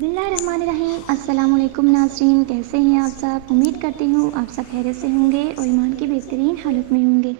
बिस्मिल्लाहिर्रहमानिर्रहीम। अस्सलाम वालेकुम नाज़रीन, कैसे हैं आप सब। उम्मीद करती हूँ आप सब खैरियत से होंगे और ईमान की बेहतरीन हालत में होंगे।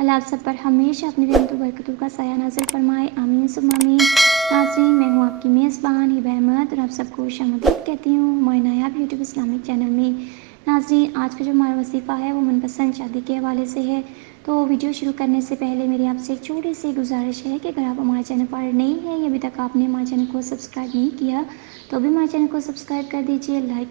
अल्लाह आप सब पर हमेशा अपनी रहमतों बरकतों का साया नाज़िल फरमाए, आमीन सुम्मा आमीन। नाज़रीन, मैं हूँ आपकी मेज़बान हिबा अहमद और आप सबको खुशामदीद कहती हूँ हमारे नायाब यूट्यूब इस्लामिक चैनल में। नाज़रीन, आज का जो हमारा वजीफ़ा है वो मनपसंद शादी के हवाले से है। तो वीडियो शुरू करने से पहले मेरी आपसे एक छोटी सी गुजारिश है कि अगर आप हमारे चैनल पर नए हैं या अभी तक आपने हमारे चैनल को सब्सक्राइब नहीं किया तो अभी हमारे चैनल को सब्सक्राइब कर दीजिए, लाइक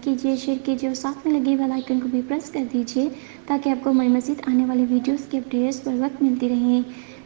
कीजिए, शेयर कीजिए और साथ में लगे बेल आइकन को भी प्रेस कर दीजिए ताकि आपको हमारी मज़ीद आने वाली वीडियोस की अपडेट्स बर वक्त मिलती रहें।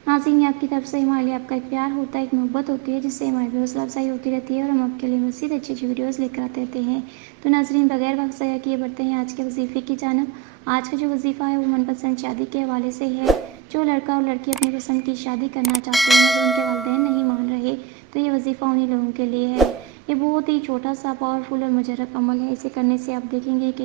नाज़रीन, आपकी तरफ से हमारे लिए आपका एक प्यार होता है, एक मोहब्बत होती है जिससे हमारी हौसला अफजाई होती रहती है और हम आपके लिए मज़ीद अच्छी अच्छी वीडियोज़ लेकर आते रहते हैं। तो नाज़रीन, बगैर वक्त ज़ाया किए बढ़ते हैं आज के वजीफ़े की जानब। आज का जो वजीफ़ा है वो मनपसंद शादी के हवाले से है। जो लड़का और लड़की अपनी पसंद की शादी करना चाहते हैं मगर उनके वालिदैन नहीं मान रहे तो ये वजीफ़ा उन्हीं लोगों के लिए है। ये बहुत ही छोटा सा पावरफुल और मुजरब अमल है। इसे करने से आप देखेंगे कि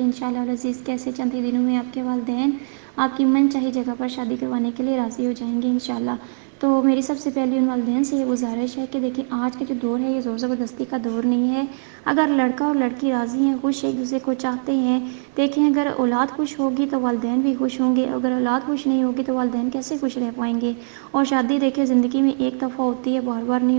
इंशाअल्लाह अज़ीज़ कैसे चंद ही दिनों में आपके वालिदैन आपकी मन चाही जगह पर शादी करवाने के लिए राज़ी हो जाएंगे इंशाअल्लाह। तो मेरी सबसे पहले उन वालिदैन से ये गुजारिश है कि देखिए, आज का जो दौर है ये ज़ोर ज़बरदस्ती का दौर नहीं है। अगर लड़का और लड़की राज़ी हैं, खुश एक दूसरे को चाहते हैं, देखें अगर औलाद खुश होगी तो वालिदैन भी खुश होंगे, अगर औलाद खुश नहीं होगी तो वालिदैन कैसे खुश रह पाएंगे। और शादी देखिए ज़िंदगी में एक दफ़ा होती है, बार बार नहीं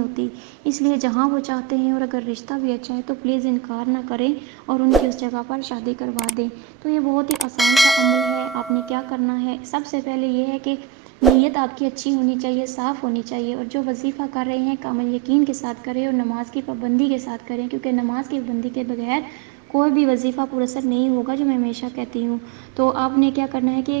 होती। इसलिए जहाँ वो चाहते हैं और अगर रिश्ता भी अच्छा है तो प्लीज़ इनकार ना करें और उनकी उस जगह पर शादी करवा दें। तो ये बहुत ही आसान सा अमल है। आपने क्या करना है, सबसे पहले ये है कि नीयत आपकी अच्छी होनी चाहिए, साफ़ होनी चाहिए और जो वजीफ़ा कर रहे हैं कामिल यकीन के साथ करें और नमाज की पाबंदी के साथ करें, क्योंकि नमाज की पाबंदी के बगैर कोई भी वजीफ़ा पुरअसर नहीं होगा, जो मैं हमेशा कहती हूँ। तो आपने क्या करना है कि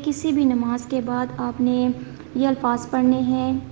किसी भी नमाज के बाद आपने ये अल्फाज पढ़ने हैं,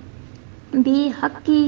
बेहक़्क़ी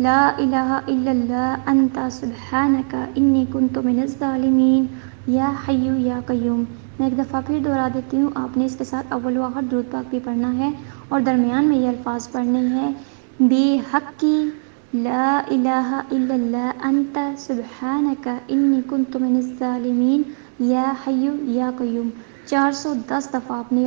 ला इलाहा इल्लल्लाह अंता सुब्हानका इन्नी कुन्तु मिनज़ ज़ालिमीन या हय्यु या क़य्यूम। मैं एक दफ़ा फिर दोहरा देती हूँ, आपने इसके साथ अव्वल व आखिर दुरूद पाक भी पढ़ना है और दरमियान में ये अल्फाज पढ़ने हैं, बेहक़्क़ी ला इलाहा इल्लल्लाह अंता सुब्हानका इन्नी कुन्तु मिनज़ ज़ालिमीन या हय्यु या क़य्यूम। 410 दफ़ा आपने ये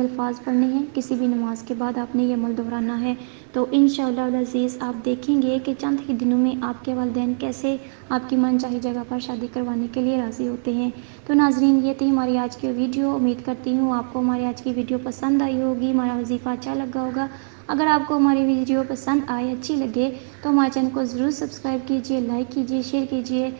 अल्फाज पढ़ने हैं। किसी भी नमाज के बाद आपने ये अमल दोहराना है। तो इंशाअल्लाह अज़ीज़ आप देखेंगे कि चंद ही दिनों में आपके वालिदैन कैसे आपकी मनचाही जगह पर शादी करवाने के लिए राज़ी होते हैं। तो नाज़रीन, ये थी हमारी आज की वीडियो। उम्मीद करती हूँ आपको हमारी आज की वीडियो पसंद आई होगी, हमारा वजीफ़ा अच्छा लगा होगा। अगर आपको हमारी वीडियो पसंद आए, अच्छी लगे तो हमारे चैनल को ज़रूर सब्सक्राइब कीजिए, लाइक कीजिए, शेयर कीजिए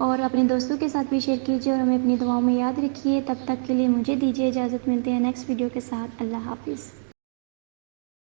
और अपने दोस्तों के साथ भी शेयर कीजिए और हमें अपनी दुआओं में याद रखिए। तब तक के लिए मुझे दीजिए इजाज़त। मिलते हैं नेक्स्ट वीडियो के साथ। अल्लाह हाफ़िज़।